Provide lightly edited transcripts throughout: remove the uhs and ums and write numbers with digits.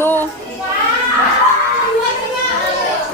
Ano?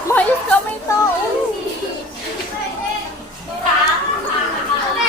Mayos ka, may tao.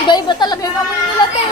Iba-iba talaga yung amoy nila, te.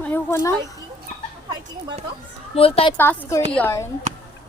Ayoko na. Hiking ba to? Multitasker yarn.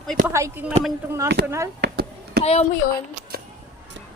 May pa-hiking naman itong national. Ayaw mo yun?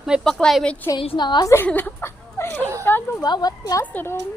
May pa-climate change na nga sila. Ano ba? What classroom?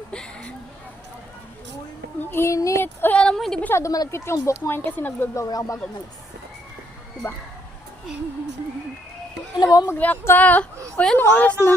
Ang init. Uy, alam mo, hindi masyado malagkit yung buhok ngayon kasi nag-blower ako bago umalis. Diba? Ano mo, mag-react ka. Uy, anong oras na?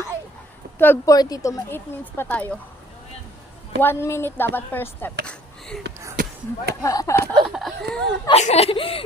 12:42. May 8 minutes pa tayo. 1 minute dapat per step.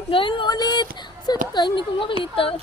Gawin mo ulit. Saan ka? Hindi ko makita.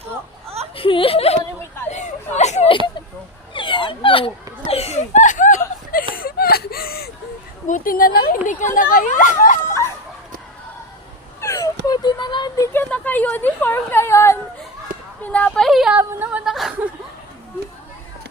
Buti na lang hindi ka Buti na lang hindi ka naka-uniform ngayon. Pinapahiya mo naman ako.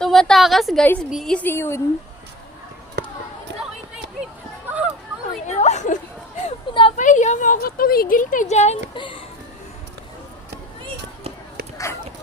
Tumatakas guys, BEC yun. Pinapahiya mo ako, tumigil ka dyan.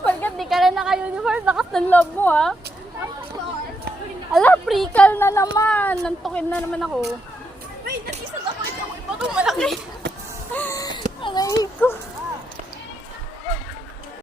Pagkat di ka na naka-uniform, lakas ng loob mo ha. Ala, prickle na naman. Nantukin na naman ako. Wait, nagisag ako ito. Iba itong malaki. Aray ko.